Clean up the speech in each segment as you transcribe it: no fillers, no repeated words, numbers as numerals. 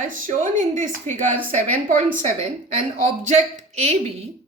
As shown in this figure 7.7, an object AB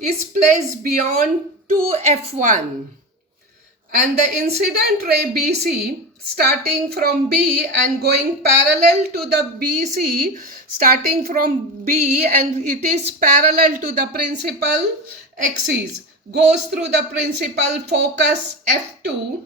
is placed beyond 2F1 and the incident ray BC starting from B and going parallel to the BC starting from B, and it is parallel to the principal axis, goes through the principal focus F2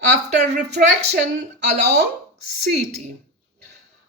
after refraction along CT.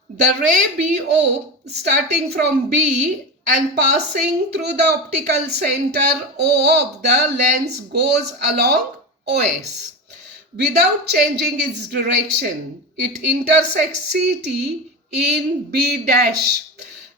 The ray BO starting from B and passing through the optical center O of the lens goes along OS. Without changing its direction, it intersects CT in B dash.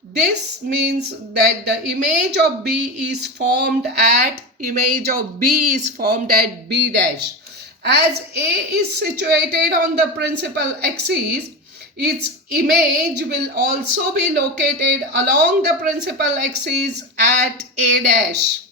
This means that the image of B is formed at B dash. As A is situated on the principal axis, its image will also be located along the principal axis at A dash.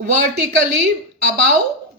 Vertically above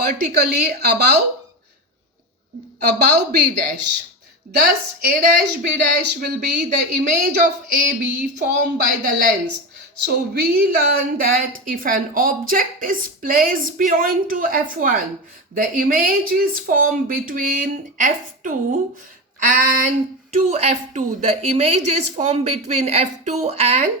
B dash. Thus, A dash B dash will be the image of AB formed by the lens. So we learn that if an object is placed beyond to F1, the image is formed between F2 and 2F2. The image is formed between F2 and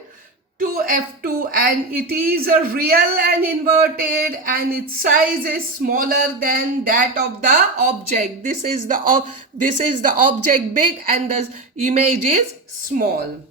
2F2, and it is a real and inverted, and its size is smaller than that of the object. This is the object big and the image is small.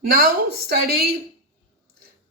Now study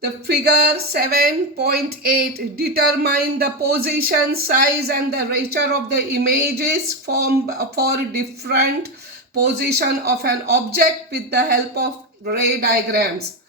the figure 7.8. Determine the position, size and the nature of the images formed for different position of an object with the help of ray diagrams.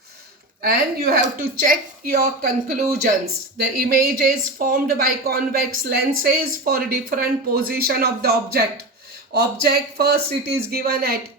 And you have to check your conclusions. The images formed by convex lenses for different position of the object. Object first it is given at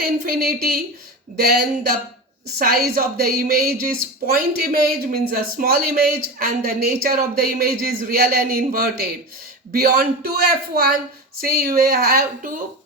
infinity. Then the size of the image is point image, means a small image, and the nature of the image is real and inverted. Beyond 2F1, see, you will have to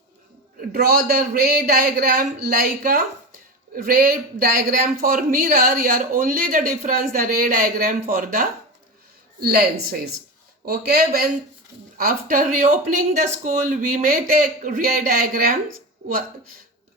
draw the ray diagram like a ray diagram for mirror. Here only the difference the ray diagram for the lenses. Okay, when after reopening the school, we may take ray diagrams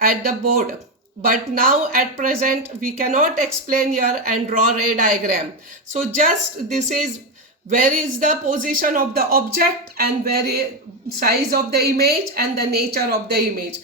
at the board. But now at present we cannot explain here and draw ray diagram. So just this is where is the position of the object and where is size of the image and the nature of the image.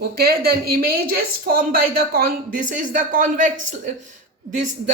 Okay, then images formed by the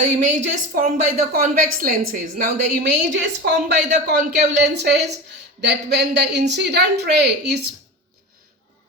images formed by the convex lenses. Now the images formed by the concave lenses, that when the incident ray is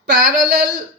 parallel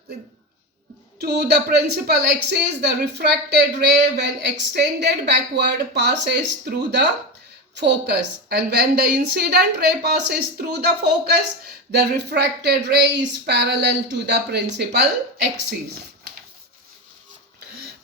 to the principal axis, the refracted ray when extended backward passes through the focus, and when the incident ray passes through the focus, the refracted ray is parallel to the principal axis.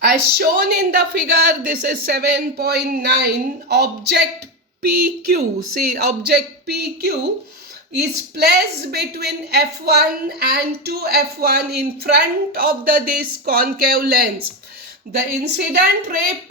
As shown in the figure, this is 7.9, object PQ. See, object PQ is placed between F1 and 2F1 in front of this concave lens. The incident ray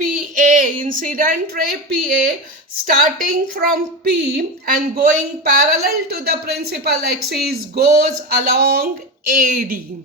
PA starting from P and going parallel to the principal axis goes along AD.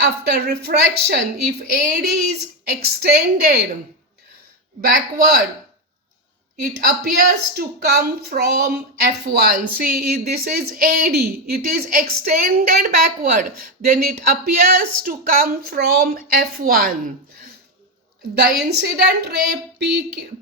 After refraction. If AD is extended backward, it appears to come from F1. See, this is AD. It is extended backward. Then it appears to come from F1. The incident ray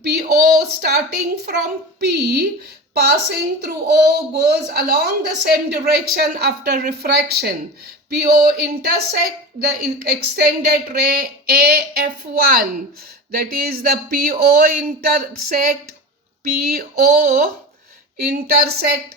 PO starting from P, passing through O, goes along the same direction after refraction. PO intersect the extended ray AF1. That is the PO intersect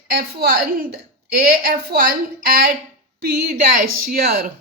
F1, AF1 at P dash here.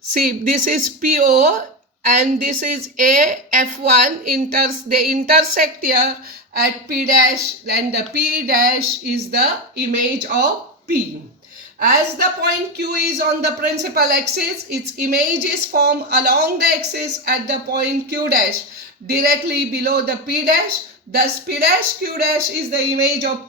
See, this is PO and this is A, F1, they intersect here at P dash, and the P dash is the image of P. As the point Q is on the principal axis, its image is formed along the axis at the point Q dash, directly below the P dash. Thus, P dash Q dash is the image of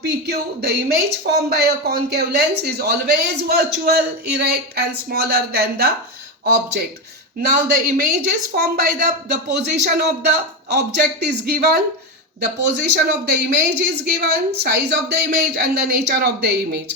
PQ. The image formed by a concave lens is always virtual, erect, and smaller than the object. Now, the image is formed by the position of the object is given, the position of the image is given, size of the image, and the nature of the image.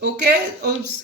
Okay,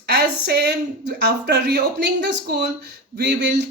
as same after reopening the school, we will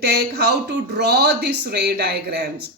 take how to draw these ray diagrams.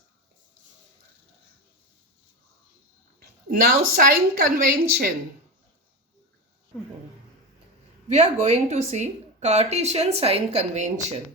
Now, sign convention. We are going to see Cartesian sign convention.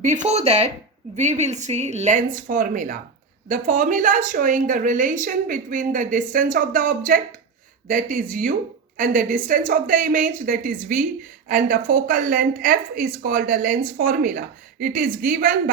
Before that, we will see lens formula. The formula showing the relation between the distance of the object, that is u, and the distance of the image, that is v, and the focal length f is called a lens formula. It is given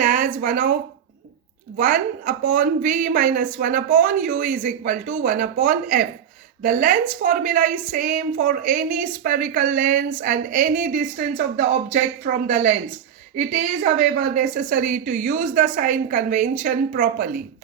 as 1 upon v minus 1 upon u is equal to 1 upon f. The lens formula is same for any spherical lens and any distance of the object from the lens. It is, however, necessary to use the sign convention properly.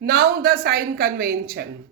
Now, the sign convention.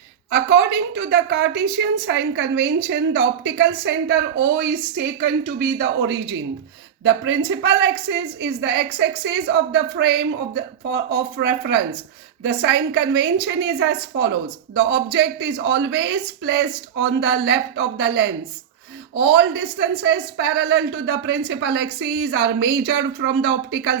According to the Cartesian sign convention, the optical center O is taken to be the origin. The principal axis is the x-axis of the frame of reference. The sign convention is as follows. The object is always placed on the left of the lens. All distances parallel to the principal axis are measured from the optical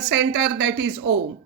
center, that is O.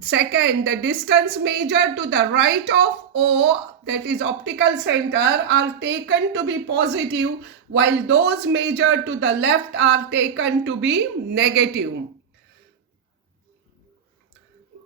Second, the distance measured to the right of O, that is optical center, are taken to be positive, while those measured to the left are taken to be negative.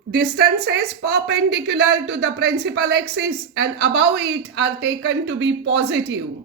Distances perpendicular to the principal axis and above it are taken to be positive.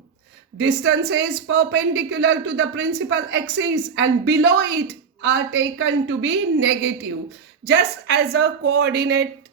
Distances perpendicular to the principal axis and below it are taken to be negative. Just as a coordinate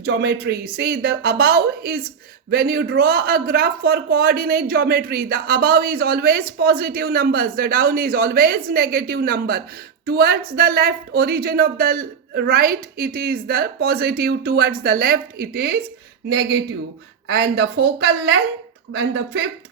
geometry. See, the above is, when you draw a graph for coordinate geometry, the above is always positive numbers, the down is always negative number. Towards the left, origin of the right, it is the positive. Towards the left, it is negative. And the focal length, and the fifth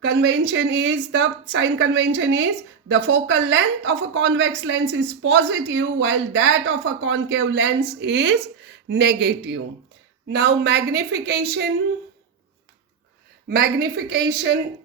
convention is, the sign convention is, the focal length of a convex lens is positive, while that of a concave lens is negative. Now, magnification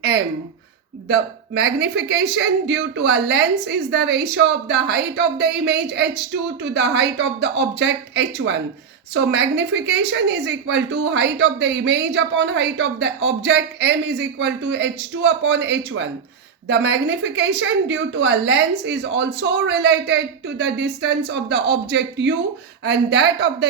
M. The magnification due to a lens is the ratio of the height of the image h2 to the height of the object h1. So, magnification is equal to height of the image upon height of the object, m is equal to h2 upon h1. The magnification due to a lens is also related to the distance of the object u and that of the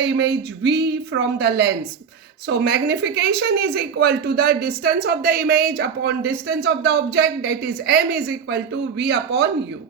image v from the lens. So, magnification is equal to the distance of the image upon distance of the object, that is m is equal to v upon u.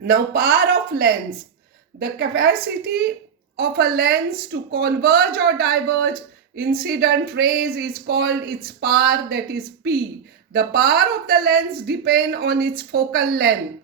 Now, power of lens. The capacity of a lens to converge or diverge incident rays is called its power, that is P. The power of the lens depends on its focal length.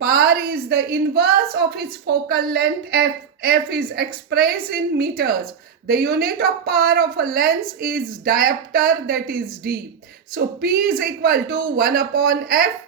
Power is the inverse of its focal length f. F is expressed in meters. The unit of power of a lens is diopter, that is D. So, P is equal to 1 upon F.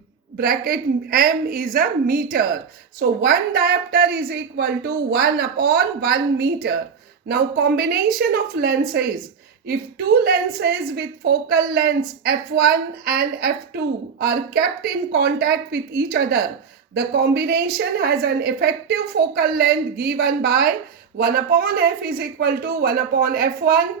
Bracket m is a meter. So, 1 diopter is equal to 1 upon 1 meter. Now, combination of lenses. If two lenses with focal lengths f1 and f2 are kept in contact with each other, the combination has an effective focal length given by 1 upon f is equal to 1 upon f1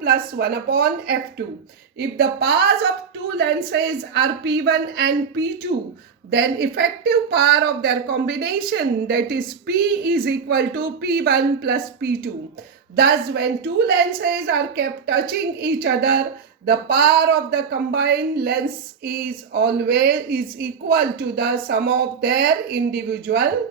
plus 1 upon f2. If the powers of two lenses are p1 and p2, then effective power of their combination, that is P, is equal to P1 plus P2. Thus, when two lenses are kept touching each other, the power of the combined lens is always equal to the sum of their individual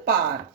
power.